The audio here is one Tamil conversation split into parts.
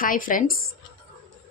ஹாய் ஃப்ரெண்ட்ஸ்,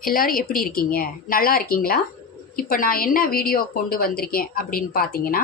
எல்லோரும் எப்படி இருக்கீங்க? நல்லா இருக்கீங்களா? இப்போ நான் என்ன வீடியோ கொண்டு வந்திருக்கேன் அப்படின்னு பார்த்தீங்கன்னா,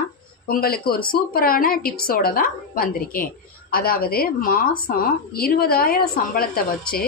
உங்களுக்கு ஒரு சூப்பரான டிப்ஸோடு தான் வந்திருக்கேன். அதாவது மாதம் 20,000 சம்பளத்தை வச்சு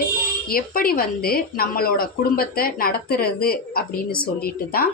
எப்படி நம்மளோட குடும்பத்தை நடத்துறது அப்படின்னு சொல்லிட்டு தான்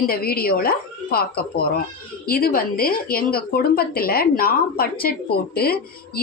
இந்த வீடியோவில் பார்க்க போகிறோம். இது எங்கள் குடும்பத்தில் நான் பட்ஜெட் போட்டு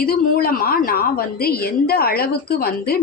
இது மூலமாக நான் எந்த அளவுக்கு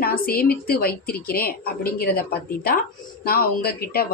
நான் சேமித்து வைத்திருக்கிறேன் அப்படிங்கிறத பற்றி தான் நான் உங்ககிட்ட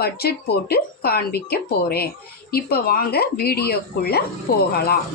பட்ஜெட் போட்டு காண்பிக்க போகிறேன். இப்போ வாங்க வீடியோக்குள்ளே போகலாம்.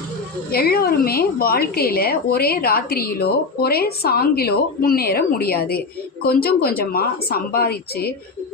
எல்லோருமே வாழ்க்கையில் ஒரே ராத்திரியிலோ ஒரே சாங்கிலோ முன்னேற முடியாது. கொஞ்சம் கொஞ்சமாக சம்பாதிச்சு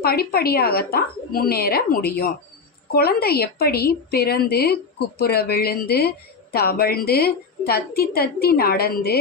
படிப்படியாகத்தான் முன்னேற முடியும். குழந்தை எப்படி பிறந்து குப்புற விழுந்து தவழ்ந்து தத்தி தத்தி நடந்து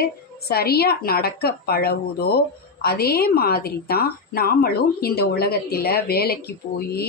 சரியாக நடக்க பழகுதோ அதே மாதிரி தான் நாமளும் இந்த உலகத்தில் வேலைக்கு போய்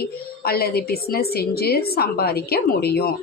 அல்லது பிஸ்னஸ் செஞ்சு சம்பாதிக்க முடியும்.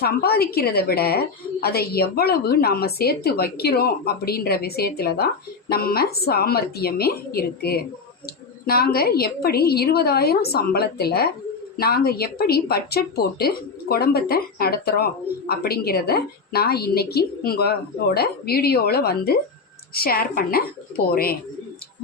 சம்பாதிக்கிறத விட அதை எவ்வளவு நாம் சேர்த்து வைக்கிறோம் அப்படின்ற விஷயத்தில் தான் நம்ம சாமர்த்தியமே இருக்குது. நாங்கள் எப்படி 20,000 சம்பளத்தில் நாங்கள் எப்படி பட்ஜெட் போட்டு குடும்பத்தை நடத்துகிறோம் அப்படிங்கிறத நான் இன்றைக்கி உங்களோட வீடியோவில் ஷேர் பண்ண போகிறேன்.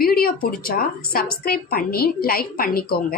வீடியோ பிடிச்சா சப்ஸ்கிரைப் பண்ணி லைக் பண்ணிக்கோங்க.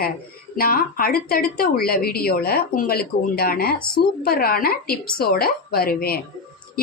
நான் அடுத்தடுத்த உள்ள வீடியோவில் உங்களுக்கு உண்டான சூப்பரான டிப்ஸோடு வருவேன்.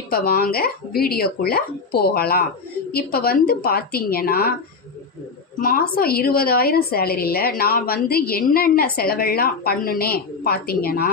இப்போ வாங்க வீடியோக்குள்ளே போகலாம். இப்போ பார்த்தீங்கன்னா மாதம் 20,000 சேலரியில் நான் என்னென்ன செலவெல்லாம் பண்ணுனேன் பார்த்தீங்கன்னா,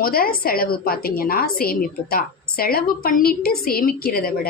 முதல் செலவு பார்த்தீங்கன்னா சேமிப்பு தான். செலவு பண்ணிட்டு சேமிக்கிறத விட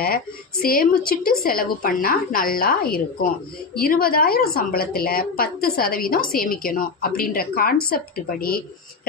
சேமிச்சுட்டு செலவு பண்ணால் நல்லா இருக்கும். 20,000 சம்பளத்தில் 10% சேமிக்கணும் அப்படின்ற கான்செப்ட் படி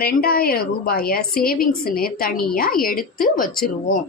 2,000 ரூபாயை சேவிங்ஸ்னு தனியாக எடுத்து வச்சுருவோம்.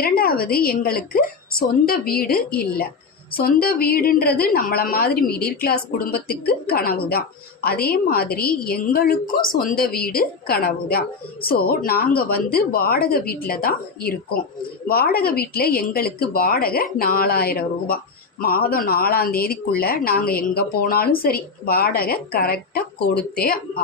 இரண்டாவது, எங்களுக்கு சொந்த வீடு இல்லை. சொந்த வீடுன்றது நம்மளை மாதிரி மிடில் கிளாஸ் குடும்பத்துக்கு கனவு தான். அதே மாதிரி எங்களுக்கும் சொந்த வீடு கனவு தான். ஸோ நாங்கள் வாடகை வீட்டில் தான் இருக்கோம். வாடகை வீட்டில் எங்களுக்கு வாடகை 4,000 ரூபா. மாதம் 4ஆம் தேதிக்குள்ளே நாங்கள் எங்கே போனாலும் சரி வாடகை கரெக்டாக கொடுத்தே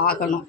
ஆகணும்.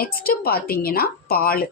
நெக்ஸ்ட்டு பார்த்தீங்கன்னா பால்.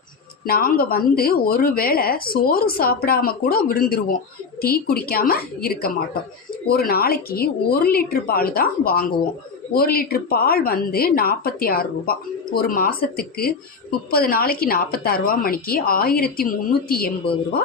நாங்கள் ஒரு வேளை சோறு சாப்பிடாம கூட விருந்துருவோம். டீ குடிக்காமல் இருக்க மாட்டோம். ஒரு நாளைக்கு 1 லிட்டர் பால் தான் வாங்குவோம். 1 லிட்டர் பால் 46 ரூபா. ஒரு மாதத்துக்கு 30 நாளைக்கு 46 ரூபா மணிக்கு 1,380 ரூபா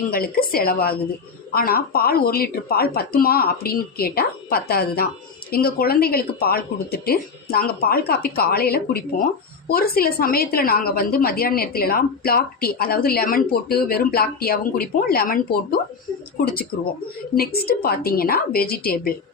எங்களுக்கு செலவாகுது. ஆனால் பால் 1 லிட்டர் பால் பத்துமா அப்படின்னு கேட்டால் பத்தாது தான். எங்கள் குழந்தைகளுக்கு பால் கொடுத்துட்டு நாங்கள் பால் காப்பி காலையில் குடிப்போம். ஒரு சில சமயத்தில் நாங்கள் மத்தியான நேரத்துலலாம் பிளாக் டீ, அதாவது லெமன் போட்டு வெறும் பிளாக் டீயாகவும் குடிப்போம், லெமன் போட்டும் குடிச்சுக்குருவோம். நெக்ஸ்ட்டு பார்த்தீங்கன்னா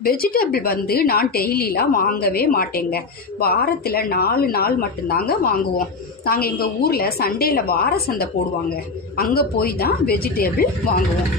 வெஜிடபிள் நான் டெய்லிலாம் வாங்கவே மாட்டேங்க. வாரத்தில் 4 நாள் மட்டும்தாங்க வாங்குவோம். நாங்கள் எங்கள் ஊரில் சண்டேயில் வார சந்தை போடுவாங்க, அங்கே போய் தான் வெஜிடபிள் வாங்குவோம்.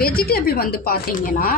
வெஜிடபிள் பார்த்தீங்கன்னா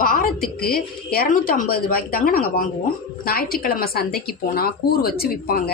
வாரத்துக்கு 250 ரூபாய்க்கு தாங்க நாங்கள் வாங்குவோம். ஞாயிற்றுக்கிழமை சந்தைக்கு போனால் கூறு வச்சு விற்பாங்க.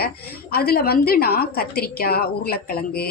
அதில் நான் கத்திரிக்காய், உருளைக்கிழங்கு,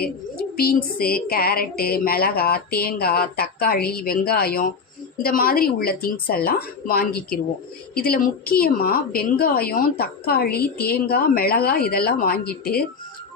பீன்ஸு, கேரட்டு, மிளகாய், தேங்காய், தக்காளி, வெங்காயம் இந்த மாதிரி உள்ள திங்ஸ் எல்லாம் வாங்கிக்கிடுவோம். இதில் முக்கியமாக வெங்காயம், தக்காளி, தேங்காய், மிளகாய் இதெல்லாம் வாங்கிட்டு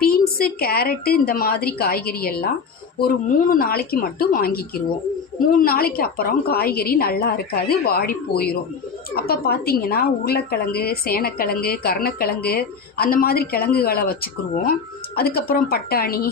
பீன்ஸு, கேரட்டு இந்த மாதிரி காய்கறி எல்லாம் ஒரு 3 நாளைக்கு மட்டும் வாங்கிக்கிடுவோம். 3 நாளைக்கு அப்புறம் காய்கறி நல்லா இருக்காது, வாடி போயிடும். அப்போ பார்த்தீங்கன்னா உருளைக்கிழங்கு, சேனக்கிழங்கு, கருணக்கிழங்கு அந்த மாதிரி கிழங்குகளை வச்சுக்கிடுவோம். அதுக்கப்புறம் பட்டாணி,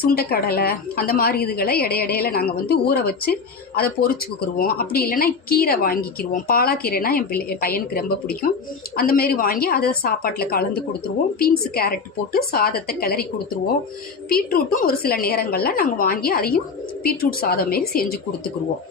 சுண்டைக்கடலை அந்த மாதிரி இதுகளை இடையிடையில நாங்கள் ஊற வச்சு அதை பொரிச்சுக்கிடுவோம். அப்படி இல்லைன்னா கீரை வாங்கிக்கிடுவோம். பாலாக்கீரைனா என் பையனுக்கு ரொம்ப பிடிக்கும். அந்தமாரி வாங்கி அதை சாப்பாட்டில் கலந்து கொடுத்துருவோம். பீன்ஸு, கேரட் போட்டு சாதத்தை கிளறி கொடுத்துருவோம். பீட்ரூட்டும் ஒரு சில நேரங்களில் நாங்கள் வாங்கி அதையும் பீட்ரூட் சாதம் மாரி செஞ்சு கொடுத்துக்குருவோம்.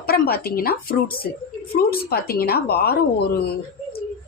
அப்புறம் பார்த்தீங்கன்னா ஃப்ரூட்ஸ் பார்த்தீங்கன்னா வாரம் ஒரு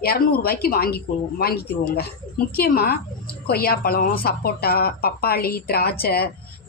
200 ரூபாய்க்கு வாங்கிக்கிடுவோங்க. முக்கியமாக கொய்யாப்பழம், சப்போட்டா, பப்பாளி, திராட்சை,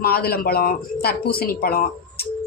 மாதுளம்பழம், தர்பூசணி பழம்,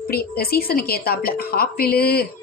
இப்படி சீசனுக்கு ஏற்றாப்புல ஆப்பிள்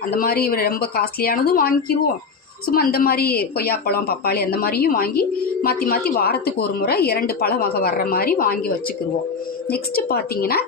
அந்த மாதிரி ரொம்ப காஸ்ட்லியானதும் வாங்கிக்கிடுவோம். சும்மா இந்த மாதிரி கொய்யாப்பழம், பப்பாளி அந்த மாதிரியும் வாங்கி மாற்றி மாற்றி வாரத்துக்கு ஒரு முறை 2 பழம் வகை வர்ற மாதிரி வாங்கி வச்சுக்கிடுவோம். நெக்ஸ்ட்டு பார்த்தீங்கன்னா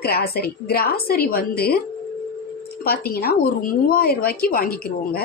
கிராசரி பார்த்தீங்கன்னா ஒரு 3000 ரூபாய்க்கு வாங்கிக்கிடுவோங்க.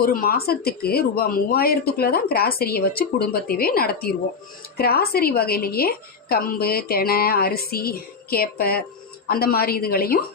ஒரு மாதத்துக்கு ரூபா 3000க்குள்ளே தான் கிராசரியை வச்சு குடும்பத்தையே நடத்திடுவோம். கிராசரி வகையிலேயே கம்பு, தெனை, அரிசி, கேப்பை அந்த மாதிரி இதுகளையும்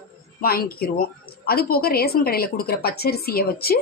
வாங்கிக்கிடுவோம். அது போக ரேஷன் கடையில் கொடுக்குற பச்சரிசியை வச்சு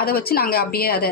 அதை வச்சு நாங்கள் அப்படியே அதை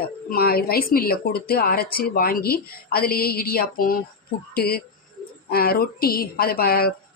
ரைஸ் மில்லில் கொடுத்து அரைச்சி வாங்கி அதுலேயே இடியாப்பம், புட்டு, ரொட்டி, அதை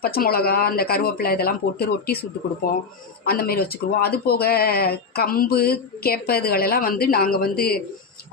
பச்சை மிளகா, அந்த கருவேப்பிலை இதெல்லாம் போட்டு ரொட்டி சுட்டு கொடுப்போம். அந்தமாரி வச்சுக்குருவோம். அது போக கம்பு, கேப்பை இதுகளெல்லாம் நாங்கள்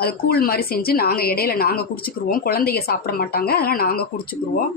அதை கூழ் மாதிரி செஞ்சு இடையில நாங்கள் குடிச்சுக்கிருவோம். குழந்தைங்க சாப்பிட மாட்டாங்க, அதெல்லாம் நாங்கள் குடிச்சுக்கிருவோம்.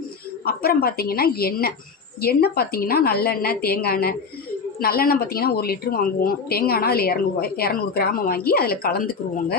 அப்புறம் பார்த்திங்கன்னா எண்ணெய் பார்த்திங்கன்னா நல்லெண்ணெய், தேங்காய் எண்ணெய். நல்லெண்ணெய் பார்த்திங்கன்னா 1 லிட்ரு வாங்குவோம். தேங்காய் எண்ணெய் அதில் 200 கிராம் வாங்கி அதில் கலந்துக்குருவோங்க.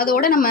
அதோடு நம்ம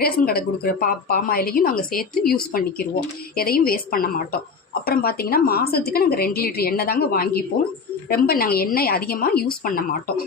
ரேஷன் கடை கொடுக்குற பாமாயிலையும் நாங்கள் சேர்த்து யூஸ் பண்ணிக்கிடுவோம். எதையும் வேஸ்ட் பண்ண மாட்டோம். அப்புறம் பார்த்திங்கன்னா மாதத்துக்கு நாங்கள் 2 லிட்டர் எண்ணெய் தாங்க வாங்கிப்போம். ரொம்ப நாங்கள் எண்ணெய் அதிகமாக யூஸ் பண்ண மாட்டோம்.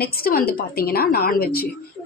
நெக்ஸ்ட்டு பார்த்திங்கன்னா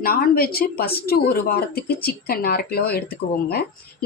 நான்வெஜ்ஜு ஃபஸ்ட்டு ஒரு வாரத்துக்கு சிக்கன் 1/2 கிலோ எடுத்துக்குவோங்க.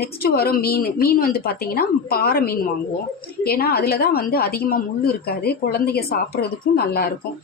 நெக்ஸ்ட்டு வரும் மீன் பார்த்திங்கன்னா பாறை மீன் வாங்குவோம். ஏன்னா அதில் தான் அதிகமாக முள் இருக்காது, குழந்தைங்க சாப்பிட்றதுக்கும் நல்லாயிருக்கும்.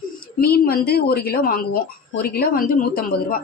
மீன் 1 கிலோ வாங்குவோம். 1 கிலோ 150 ரூபா.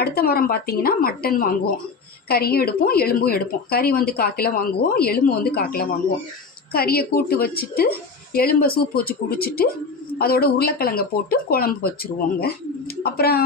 அடுத்த வாரம் பார்த்திங்கன்னா மட்டன் வாங்குவோம். கறியும் எடுப்போம், எலும்பும் எடுப்போம். கறி 1/4 கிலோ வாங்குவோம், எலும்பு 1/4 கிலோ வாங்குவோம். கறியை கூட்டு வச்சுட்டு எலும்பை சூப் வச்சு குடிச்சிட்டு அதோட உருளைக்கிழங்க போட்டு குழம்பு வச்சுருவோங்க. அப்புறம்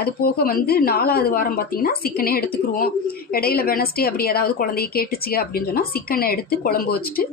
அது போக 4ஆவது வாரம் பார்த்திங்கன்னா சிக்கனே எடுத்துக்கிடுவோம். இடையில வெனஸ்டே அப்படி ஏதாவது குழந்தைய கேட்டுச்சு அப்படின்னு சொன்னால் சிக்கனை எடுத்து குழம்பு வச்சுட்டு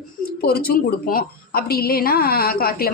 பொரிச்சும் கொடுப்போம். அப்படி இல்லைன்னா 1/4 கிலோ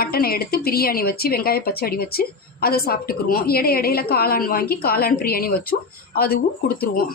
மட்டனை எடுத்து பிரியாணி வச்சு வெங்காய பச்சடி வச்சு அதை சாப்பிட்டுக்குருவோம். இடையில காளான் வாங்கி காளான் பிரியாணி வச்சும் அதுவும் கொடுத்துருவோம்.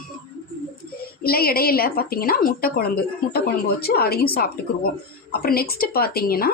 இல்லை இடையில பார்த்திங்கன்னா முட்டை குழம்பு வச்சு அதையும் சாப்பிட்டுக்குருவோம். அப்புறம் நெக்ஸ்ட்டு பார்த்திங்கன்னா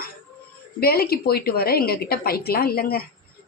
வேலைக்கு போயிட்டு வர எங்ககிட்ட பைக்கெலாம் இல்லைங்க.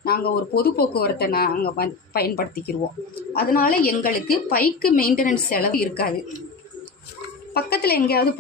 நாங்கள் ஒரு பொது போக்குவரத்தை நாங்கள் பயன்படுத்திக்கிடுவோம். அதனால் எங்களுக்கு பைக்கு மெயின்டெனன்ஸ் செலவு இருக்காது. பக்கத்தில் எங்கேயாவது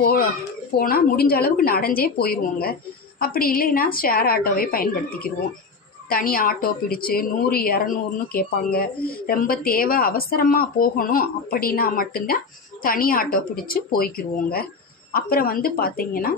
போனால் முடிஞ்ச அளவுக்கு நடந்தே போயிடுவோங்க. அப்படி இல்லைன்னா ஷேர் ஆட்டோவை பயன்படுத்திக்கிடுவோம். தனி ஆட்டோ பிடிச்சு 100, 200ன்னு கேட்பாங்க. ரொம்ப தேவை அவசரமாக போகணும் அப்படின்னா மட்டும்தான் தனி ஆட்டோ பிடிச்சி போய்க்கிடுவோங்க. அப்புறம் பார்த்திங்கன்னா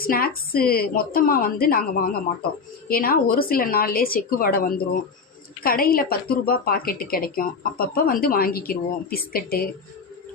ஸ்நாக்ஸு மொத்தமாக நாங்கள் வாங்க மாட்டோம். ஏன்னா ஒரு சில நாள்லேயே செக்கு வடை வந்துடும். கடையில் 10 ரூபா பாக்கெட்டு கிடைக்கும், அப்பப்போ வாங்கிக்கிடுவோம். பிஸ்கட்டு,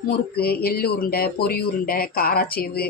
முறுக்கு, எள்ளு உருண்டை, பொரி உருண்டை, காராச்சேவு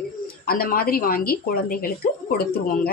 அந்த மாதிரி வாங்கி குழந்தைகளுக்கு கொடுத்துருவோங்க.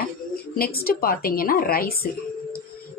நெக்ஸ்ட்டு பார்த்திங்கன்னா ரைஸு.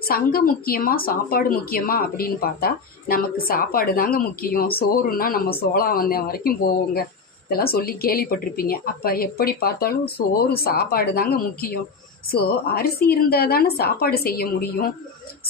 சங்கம் முக்கியமாக சாப்பாடு முக்கியமாக அப்படின்னு பார்த்தா நமக்கு சாப்பாடு தாங்க முக்கியம். சோறுன்னா நம்ம சோளம் வரைக்கும் போவோங்க. இதெல்லாம் சொல்லி கேள்விப்பட்டிருப்பீங்க. அப்போ எப்படி பார்த்தாலும் சோறு சாப்பாடு தாங்க முக்கியம். ஸோ அரிசி இருந்தால் தானே சாப்பாடு செய்ய முடியும்.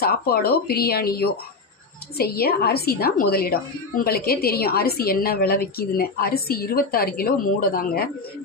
சாப்பாடோ பிரியாணியோ செய்ய அரிசி தான் முதலிடம். உங்களுக்கே தெரியும் அரிசி என்ன விலை விற்கிதுன்னு. அரிசி 26 கிலோ மூடை தாங்க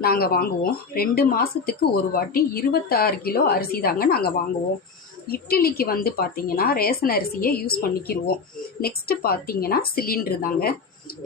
நாங்கள் வாங்குவோம். 2 மாதத்துக்கு ஒரு வாட்டி 26 கிலோ அரிசி தாங்க நாங்கள் வாங்குவோம். இட்லிக்கு பார்த்திங்கன்னா ரேஷன் அரிசியை யூஸ் பண்ணிக்கிடுவோம். நெக்ஸ்ட்டு பார்த்திங்கன்னா சிலிண்ட்ரு தாங்க.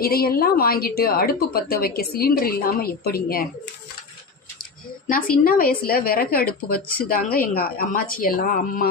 இதையெல்லாம் வாங்கிட்டு அடுப்பு பற்ற வைக்க சிலிண்டர் இல்லாமல் எப்படிங்க? நான் சின்ன வயசில் விறகு அடுப்பு வச்சு தாங்க எங்கள் அம்மாச்சியெல்லாம் அம்மா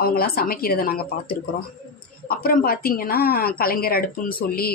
அவங்களாம் சமைக்கிறத நாங்கள் பார்த்துருக்குறோம். அப்புறம் பார்த்திங்கன்னா கலைஞர் அடுப்புன்னு சொல்லி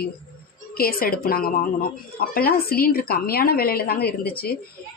கேஸ் அடுப்பு நாங்கள் வாங்கினோம். அப்போல்லாம் சிலிண்டர் கம்மியான விலையில் தாங்க இருந்துச்சு.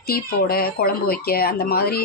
டீ போட, குழம்பு வைக்க அந்த மாதிரி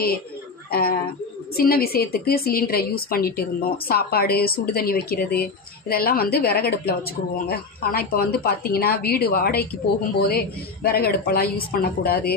சின்ன விஷயத்துக்கு சிலிண்டரை யூஸ் பண்ணிகிட்டு இருந்தோம். சாப்பாடு, சுடுதண்ணி வைக்கிறது இதெல்லாம் விறகடுப்பில் வச்சுக்கிடுவோங்க. ஆனால் இப்போ பார்த்திங்கன்னா வீடு வாடகைக்கு போகும்போதே விறகடுப்பெல்லாம் யூஸ் பண்ணக்கூடாது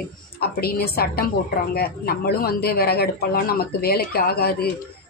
அப்படின்னு சட்டம் போட்டுறாங்க. நம்மளும் விறகடுப்பெல்லாம் நமக்கு வேலைக்கு ஆகாது,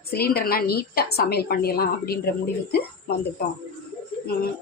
சிலிண்டர்னால் நீட்டாக சமையல் பண்ணிடலாம் அப்படின்ற முடிவுக்கு வந்துட்டோம்.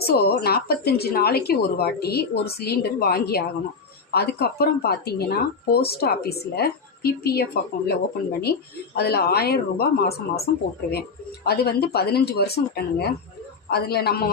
ஸோ 45 நாளைக்கு ஒரு வாட்டி ஒரு சிலிண்டர் வாங்கி ஆகணும். அதுக்கப்புறம் பார்த்திங்கன்னா போஸ்ட் ஆஃபீஸில் பிபிஎஃப் அக்கௌண்ட்டில் ஓப்பன் பண்ணி அதில் 1000 ரூபா மாதம் போட்டுருவேன். அது 15 வருஷம் கட்டணுங்க. அதில் நம்ம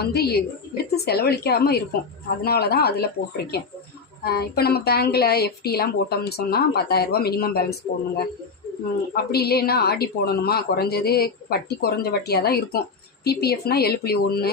எடுத்து செலவழிக்காமல் இருப்போம். அதனால தான் அதில் போட்டிருக்கேன். இப்போ நம்ம பேங்கில் எஃப்டிலாம் போட்டோம்னு சொன்னால் 10,000 ரூபா மினிமம் பேலன்ஸ் போடணுங்க. அப்படி இல்லைன்னா ஆர்டி போடணுமா, குறைஞ்சது குறைஞ்ச வட்டியாக தான் இருக்கும். பிபிஎஃப்னால் 7.1.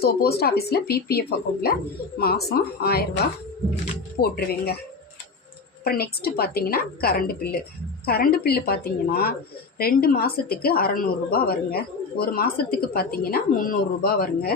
ஸோ போஸ்ட் ஆஃபீஸில் பிபிஎஃப் அக்கௌண்ட்டில் மாதம் 1000 ரூபா போட்டுருவேங்க. அப்புறம் நெக்ஸ்ட்டு பார்த்திங்கன்னா கரண்ட் பில்லு பார்த்திங்கன்னா 2 மாதத்துக்கு 600 ரூபா வருங்க. ஒரு மாதத்துக்கு பார்த்திங்கன்னா 300 ரூபா வருங்க.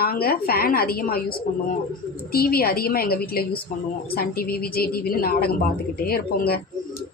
நாங்கள் ஃபேன் அதிகமாக யூஸ் பண்ணுவோம், டிவி அதிகமாக எங்கள் வீட்டில் யூஸ் பண்ணுவோம். சன் டிவி, விஜய் டிவின்னு நாடகம் பார்த்துக்கிட்டே இருப்போங்க.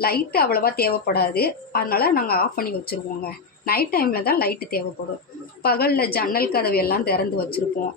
லைட்டு அவ்வளோவா தேவைப்படாது, அதனால் நாங்கள் ஆஃப் பண்ணி வச்சுருவோங்க. நைட் டைமில் தான் லைட்டு தேவைப்படும். பகலில் ஜன்னல் கதவு எல்லாம் திறந்து வச்சுருப்போம்.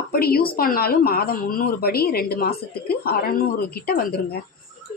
அப்படி யூஸ் பண்ணாலும் மாதம் 300 படி 2 மாதத்துக்கு 600 கிட்ட வந்துடுங்க.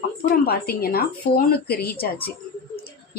அப்புறம் பார்த்தீங்கன்னா ஃபோனுக்கு ரீசார்ஜ்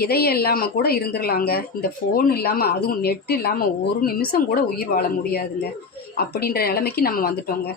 இதையே இல்லாமல் கூட இருந்துடலாங்க. இந்த ஃபோன் இல்லாமல், அதுவும் நெட்டு இல்லாமல் ஒரு நிமிஷம் கூட உயிர் வாழ முடியாதுங்க. அப்படின்ற நிலைமைக்கு நம்ம வந்துட்டோங்க.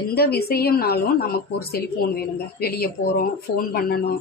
எந்த விஷயம்னாலும் நமக்கு ஒரு செல்ஃபோன் வேணுங்க. வெளியே போகிறோம், ஃபோன் பண்ணணும்,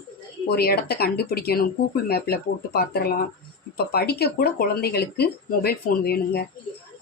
ஒரு இடத்த கண்டுபிடிக்கணும், கூகுள் மேப்பில் போட்டு பார்த்துடலாம். இப்போ படிக்கக்கூட குழந்தைகளுக்கு மொபைல் ஃபோன் வேணுங்க.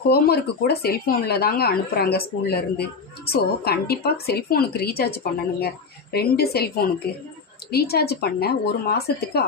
ஹோம்ஒர்க்கு கூட செல்ஃபோனில் தாங்க அனுப்புகிறாங்க ஸ்கூல்லேருந்து. ஸோ கண்டிப்பாக செல்ஃபோனுக்கு ரீசார்ஜ் பண்ணணுங்க. 2 செல்ஃபோனுக்கு ரீசார்ஜ் பண்ண ஒரு மாதத்துக்கு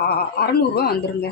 600 வந்துடுங்க.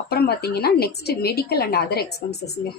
அப்புறம் பார்த்தீங்கன்னா நெக்ஸ்ட்டு மெடிக்கல் அண்ட் அதர் எக்ஸ்பென்சஸ்ங்க.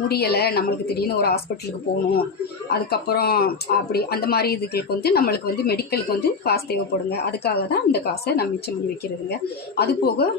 முடியலை, நம்மளுக்கு திடீர்னு ஒரு ஹாஸ்பிட்டலுக்கு போகணும், அதுக்கப்புறம் அப்படி அந்த மாதிரி இதுகளுக்கு நம்மளுக்கு மெடிக்கலுக்கு காசு தேவைப்படுங்க. அதுக்காக தான் இந்த காசை நான் மிச்சம் பண்ணி வைக்கிறதுங்க. அது போக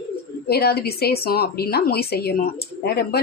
ஏதாவது விசேஷம் அப்படின்னா மொய் செய்யணும்.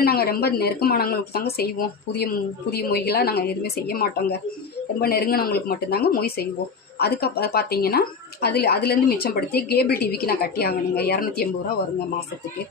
நாங்கள் ரொம்ப நெருக்கமானவங்களுக்கு தாங்க செய்வோம். புதிய மொய்களாக நாங்கள் எதுவுமே செய்ய மாட்டோங்க. ரொம்ப நெருங்கினவங்களுக்கு மட்டும்தாங்க மொய் செய்வோம். அதுக்கப்புறம் பார்த்தீங்கன்னா அதுலேருந்து மிச்சப்படுத்தி கேபிள் டிவிக்கு நான் கட்டி ஆகணுங்க. 280 ரூபா வருங்க மாதத்துக்கு.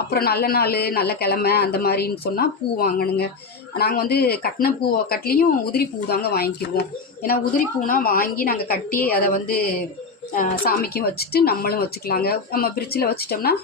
அப்புறம் நல்ல நாள் நல்ல கிழமை அந்த மாதிரின்னு சொன்னால் பூ வாங்கணுங்க. நாங்கள் கட்டின பூவை கட்டிலையும் உதிரி பூ தாங்க வாங்கிக்கிடுவோம். ஏன்னா உதிரி பூனா வாங்கி நாங்கள் கட்டி அதை சாமிக்கும் வச்சுட்டு நம்மளும் வச்சுக்கலாங்க. நம்ம ஃப்ரிட்ஜில் வச்சிட்டோம்னா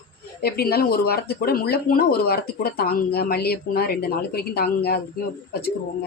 எப்படி இருந்தாலும் ஒரு வாரத்துக்கு கூட, முல்லைப்பூனா ஒரு வாரத்துக்கு கூட தாங்குங்க, மல்லிகைப்பூனா 2 நாளுக்கு வரைக்கும் தாங்குங்க, அதுக்கும் வச்சுக்கிடுவோங்க.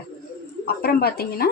அப்புறம் பார்த்தீங்கன்னா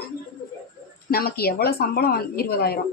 நமக்கு எவ்வளோ சம்பளம் 20,000,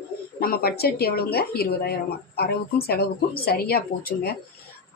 நம்ம பட்ஜெட் எவ்வளோங்க 20,000. வரவுக்கும் செலவுக்கும் சரியாக போச்சுங்க.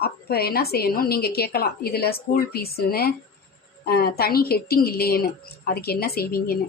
அப்போ என்ன செய்யணும், நீங்கள் கேட்கலாம், இதில் ஸ்கூல் ஃபீஸுன்னு தனி ஹெட்டிங் இல்லையேன்னு, அதுக்கு என்ன செய்வீங்கன்னு.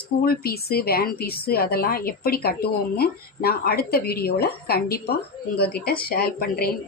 ஸ்கூல் ஃபீஸு, வேன் ஃபீஸு அதெல்லாம் எப்படி கட்டுவோம்னு நான் அடுத்த வீடியோவில் கண்டிப்பாக உங்கள்கிட்ட ஷேர் பண்ணுறேன்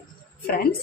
ஃப்ரெண்ட்ஸ்.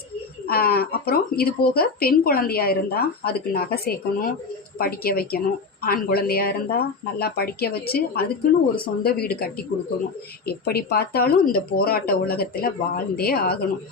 அப்புறம் இது போக பெண் குழந்தையாக இருந்தால் அதுக்கு நகை சேர்க்கணும், படிக்க வைக்கணும். ஆண் குழந்தையாக இருந்தால் நல்லா படிக்க வச்சு அதுக்குன்னு ஒரு சொந்த வீடு கட்டி கொடுக்கணும். எப்படி பார்த்தாலும் இந்த போராட்ட உலகத்தில் வாழ்ந்தே ஆகணும்.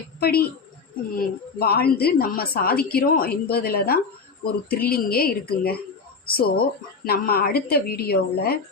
எப்படி வாழ்ந்து நம்ம சாதிக்கிறோம் என்பதில் தான் ஒரு த்ரில்லிங்கே இருக்குங்க. ஸோ நம்ம அடுத்த வீடியோவில்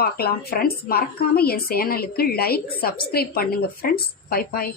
பார்க்கலாம் ஃப்ரெண்ட்ஸ். மறக்காமல் என் சேனலுக்கு லைக், சப்ஸ்கிரைப் பண்ணுங்கள் ஃப்ரெண்ட்ஸ். Bye bye.